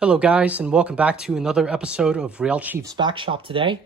Hello guys, and welcome back to another episode of Rail Chief's Back Shop today.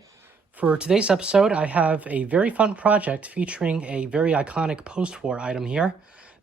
For today's episode, I have a very fun project featuring a very iconic postwar item here.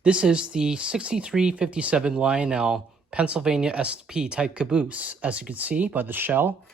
This is the 6357 Lionel Pennsylvania SP type caboose, as you can see by the shell.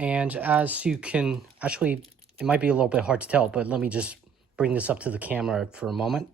And as you can, actually, it might be a little bit hard to tell, but let me just bring this up to the camera for a moment.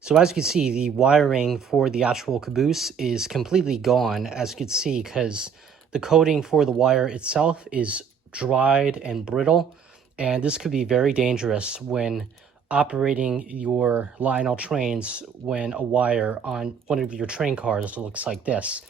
So as you can see, the wiring for the actual caboose is completely gone, as you can see, because the coating for the wire itself is dried and brittle, and this could be very dangerous when operating your Lionel trains when a wire on one of your train cars looks like this.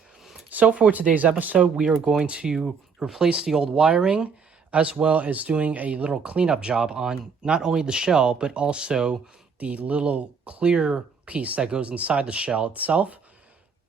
So for today's episode, we are going to replace the old wiring, as well as doing a little cleanup job on not only the shell, but also the little clear piece that goes inside the shell itself.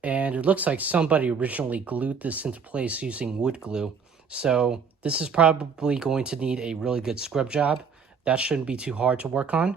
And it looks like somebody originally glued this into place using wood glue. So this is probably going to need a really good scrub job. That shouldn't be too hard to work on.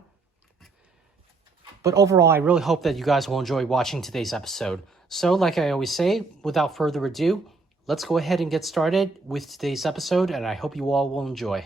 But overall, I really hope that you guys will enjoy watching today's episode. So like I always say, without further ado, let's go ahead and get started with today's episode, and I hope you all will enjoy.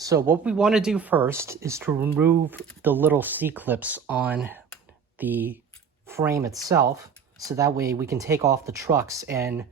So what we want to do first is to remove the little C-clips on the frame itself, so that way we can take off the trucks and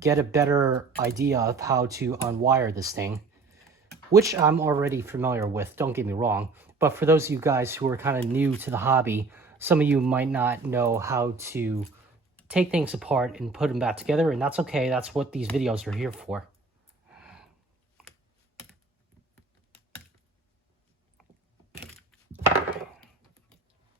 get a better idea of how to unwire this thing, which I'm already familiar with, don't get me wrong. But for those of you guys who are kind of new to the hobby, some of you might not know how to take things apart and put them back together, and that's okay. That's what these videos are here for.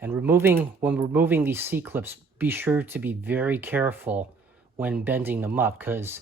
And when removing these C-clips, be sure to be very careful when bending them up, because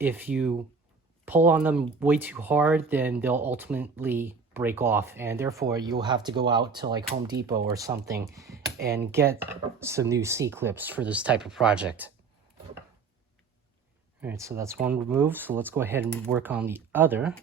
if you pull on them way too hard, then they'll ultimately break off, and therefore you'll have to go out to like Home Depot or something and get some new C-clips for this type of project. All right, so that's one removed, so let's go ahead and work on the other.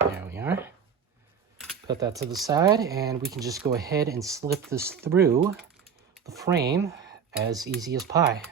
There we are. Put that to the side, and we can just go ahead and slip this through the frame as easy as pie.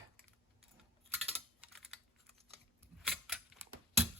All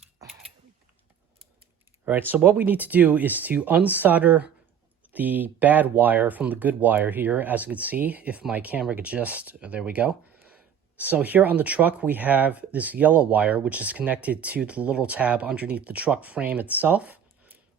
right, so what we need to do is to unsolder the bad wire from the good wire here. As you can see, if my camera could just, there we go. So here on the truck, we have this yellow wire, which is connected to the little tab underneath the truck frame itself,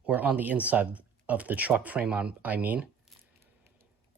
or on the inside of the truck frame, I mean.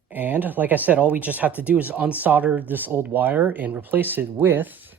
And like I said, all we just have to do is unsolder this old wire and replace it with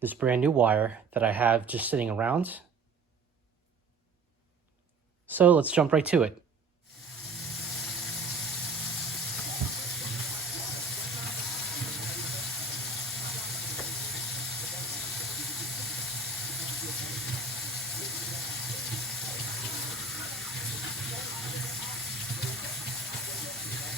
this brand new wire that I have just sitting around. So let's jump right to it.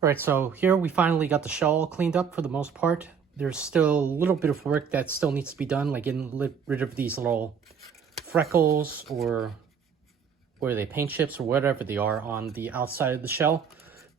All right, so here we finally got the shell cleaned up for the most part. There's still a little bit of work that still needs to be done, like getting rid of these little freckles, or what are they, paint chips or whatever they are on the outside of the shell.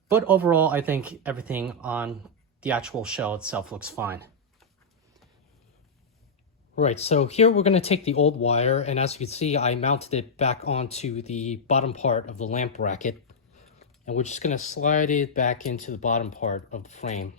But overall, I think everything on the actual shell itself looks fine. All right, so here we're going to take the old wire, and as you can see, I mounted it back onto the bottom part of the lamp bracket. And we're just going to slide it back into the bottom part of the frame.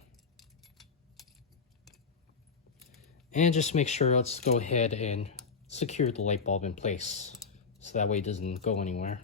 And just make sure, let's go ahead and secure the light bulb in place, so that way it doesn't go anywhere.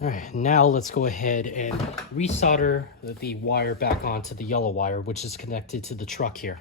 All right, now let's go ahead and resolder the wire back onto the yellow wire, which is connected to the truck here.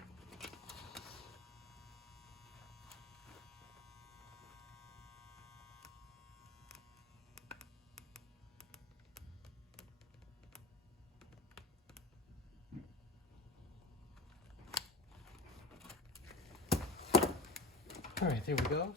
All right, there we go.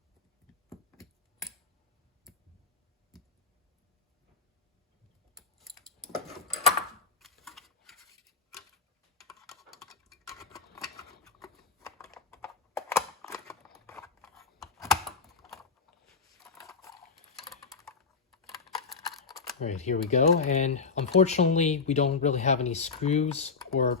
All right, here we go. And unfortunately, we don't really have any screws, or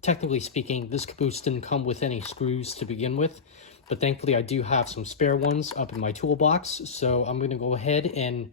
technically speaking, this caboose didn't come with any screws to begin with. But thankfully, I do have some spare ones up in my toolbox. So I'm going to go ahead and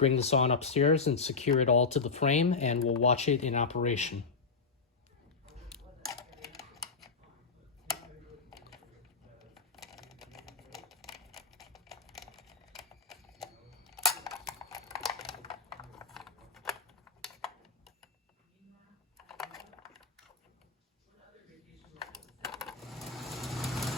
bring this on upstairs and secure it all to the frame, and we'll watch it in operation.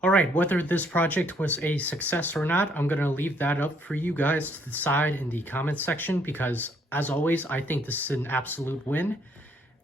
All right, whether this project was a success or not, I'm going to leave that up for you guys to decide in the comments section, because as always, I think this is an absolute win,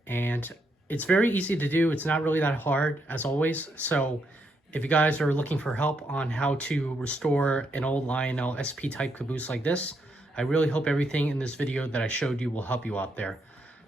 and it's very easy to do. It's not really that hard, as always. So if you guys are looking for help on how to restore an old Lionel SP type caboose like this, I really hope everything in this video that I showed you will help you out there.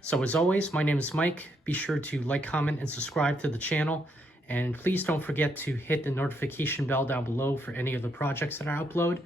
So as always, my name is Mike. Be sure to like, comment, and subscribe to the channel. And please don't forget to hit the notification bell down below for any of the projects that I upload.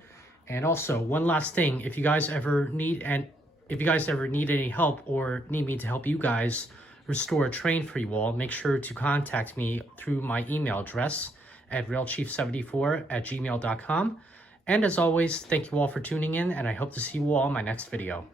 And also, one last thing, if you guys ever need any help or need me to help you guys restore a train for you all, make sure to contact me through my email address at railchief74@gmail.com. And as always, thank you all for tuning in, and I hope to see you all in my next video.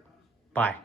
Bye.